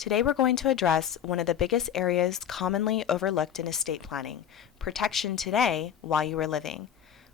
Today we're going to address one of the biggest areas commonly overlooked in estate planning, protection today while you are living.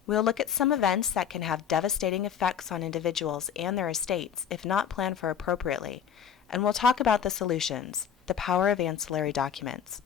We'll look at some events that can have devastating effects on individuals and their estates if not planned for appropriately, and we'll talk about the solutions, the power of ancillary documents.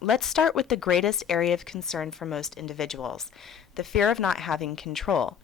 Let's start with the greatest area of concern for most individuals, the fear of not having control.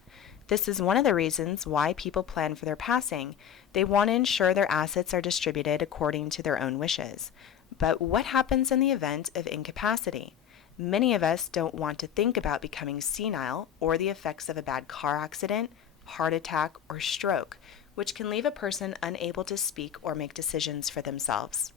This is one of the reasons why people plan for their passing. They want to ensure their assets are distributed according to their own wishes. But what happens in the event of incapacity? Many of us don't want to think about becoming senile or the effects of a bad car accident, heart attack, or stroke, which can leave a person unable to speak or make decisions for themselves.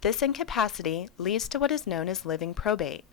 This incapacity leads to what is known as living probate.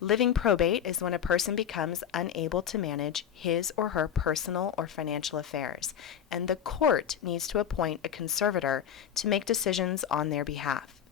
Living probate is when a person becomes unable to manage his or her personal or financial affairs, and the court needs to appoint a conservator to make decisions on their behalf.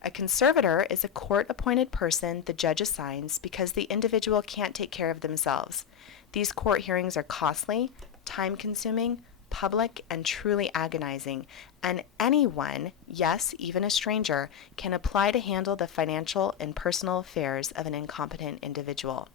A conservator is a court-appointed person the judge assigns because the individual can't take care of themselves. These court hearings are costly, time-consuming, public, and truly agonizing, and anyone, yes, even a stranger, can apply to handle the financial and personal affairs of an incompetent individual.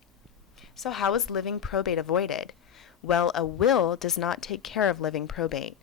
So how is living probate avoided? Well, a will does not take care of living probate.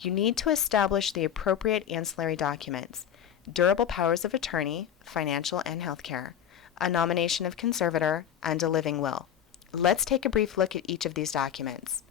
You need to establish the appropriate ancillary documents: durable powers of attorney, financial and healthcare, a nomination of conservator, and a living will. Let's take a brief look at each of these documents.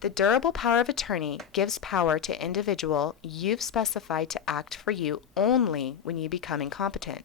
The durable power of attorney gives power to individual you've specified to act for you only when you become incompetent.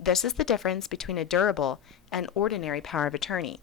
This is the difference between a durable and ordinary power of attorney.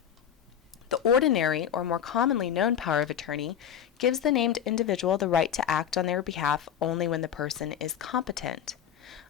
The ordinary, or more commonly known power of attorney, gives the named individual the right to act on their behalf only when the person is competent.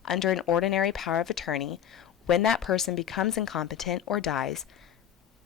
Under an ordinary power of attorney, when that person becomes incompetent or dies,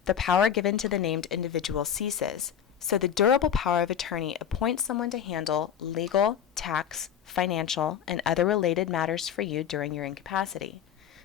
the power given to the named individual ceases. So the durable power of attorney appoints someone to handle legal, tax, financial, and other related matters for you during your incapacity.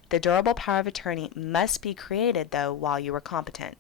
The durable power of attorney must be created, though, while you are competent.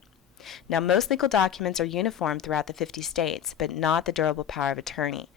Now, most legal documents are uniform throughout the 50 states, but not the durable power of attorney.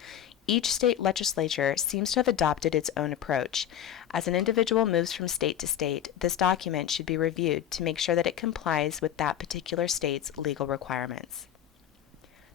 Each state legislature seems to have adopted its own approach. As an individual moves from state to state, this document should be reviewed to make sure that it complies with that particular state's legal requirements.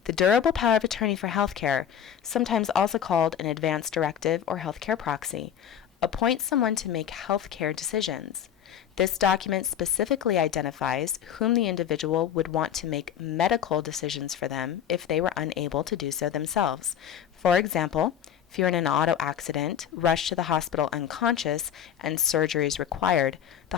The durable power of attorney for healthcare, sometimes also called an advance directive or healthcare proxy, appoints someone to make healthcare decisions. This document specifically identifies whom the individual would want to make medical decisions for them if they were unable to do so themselves. For example, if you're in an auto accident, rushed to the hospital unconscious, and surgery is required, the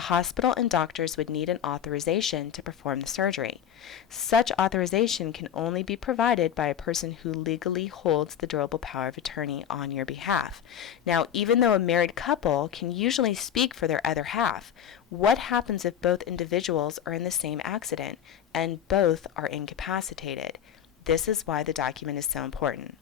hospital and doctors would need an authorization to perform the surgery. Such authorization can only be provided by a person who legally holds the durable power of attorney on your behalf. Now, even though a married couple can usually speak for their other half, what happens if both individuals are in the same accident and both are incapacitated? This is why the document is so important.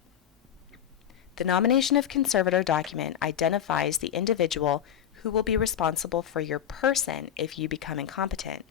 The nomination of conservator document identifies the individual who will be responsible for your person if you become incompetent.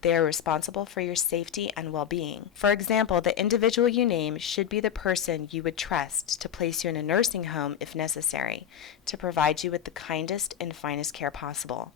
They are responsible for your safety and well-being. For example, the individual you name should be the person you would trust to place you in a nursing home if necessary, to provide you with the kindest and finest care possible.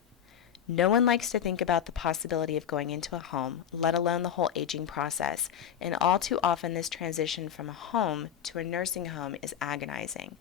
No one likes to think about the possibility of going into a home, let alone the whole aging process, and all too often this transition from a home to a nursing home is agonizing.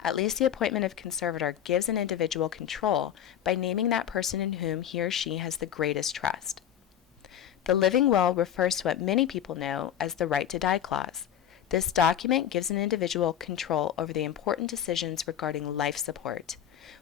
At least the appointment of conservator gives an individual control by naming that person in whom he or she has the greatest trust. The living will refers to what many people know as the right to die clause. This document gives an individual control over the important decisions regarding life support.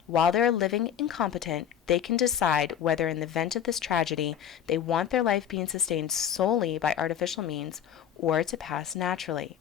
While they are living incompetent, they can decide whether in the event of this tragedy they want their life being sustained solely by artificial means or to pass naturally.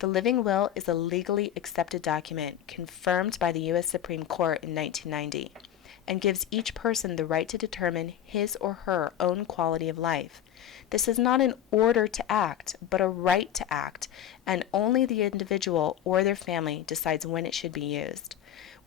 The living will is a legally accepted document confirmed by the U.S. Supreme Court in 1990 and gives each person the right to determine his or her own quality of life. This is not an order to act, but a right to act, and only the individual or their family decides when it should be used.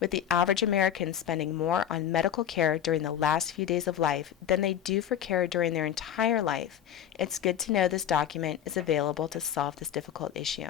With the average American spending more on medical care during the last few days of life than they do for care during their entire life, it's good to know this document is available to solve this difficult issue.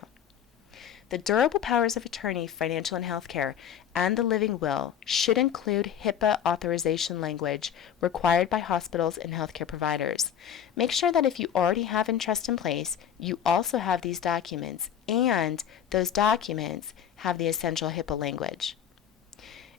The durable powers of attorney, financial and healthcare, and the living will should include HIPAA authorization language required by hospitals and healthcare providers. Make sure that if you already have a trust in place, you also have these documents, and those documents have the essential HIPAA language.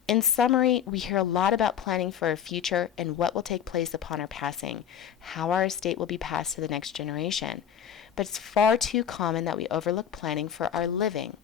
In summary, we hear a lot about planning for our future and what will take place upon our passing, how our estate will be passed to the next generation. But it's far too common that we overlook planning for our living.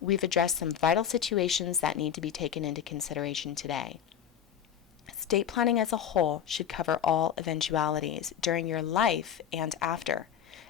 We've addressed some vital situations that need to be taken into consideration today. Estate planning as a whole should cover all eventualities during your life and after.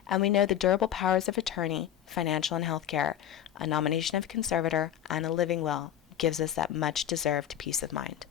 And we know the durable powers of attorney, financial and healthcare, a nomination of conservator, and a living will gives us that much deserved peace of mind.